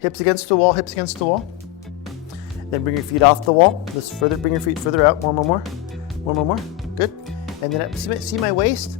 Hips against the wall, hips against the wall. Then bring your feet off the wall. Just further, bring your feet further out. One more. One more. Good. And then see my waist?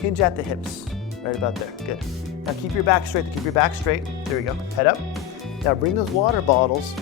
Hinge at the hips. Right about there. Good. Now keep your back straight. Keep your back straight. There we go. Head up. Now bring those water bottles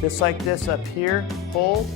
just like this up here. Hold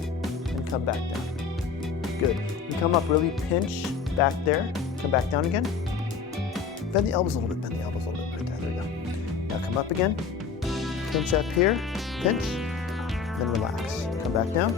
and come back down. Good. You come up, really pinch back there. Come back down again. Bend the elbows a little bit. Bend the elbows a little bit. Right there. There we go. Now come up again. Pinch up here. Pinch. Then relax. Come back down.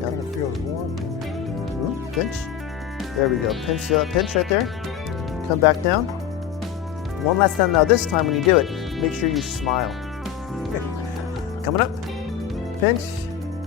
Now It feels warm. Pinch. There we go. Pinch, pinch right there. Come back down. One last time. Now this time when you do it, make sure you smile. Coming up. Pinch.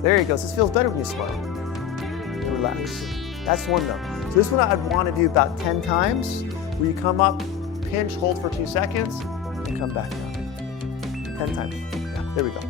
There you go. This feels better when you smile. And relax. That's one though. So this one I'd want to do about 10 times, where you come up, pinch, hold for 2 seconds, and come back down. 10 times. Yeah, there we go.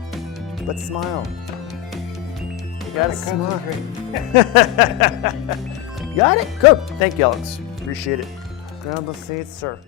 But smile. You gotta smile. Got it? Good. Thank you, Alex. Appreciate it. Grab a seat, sir.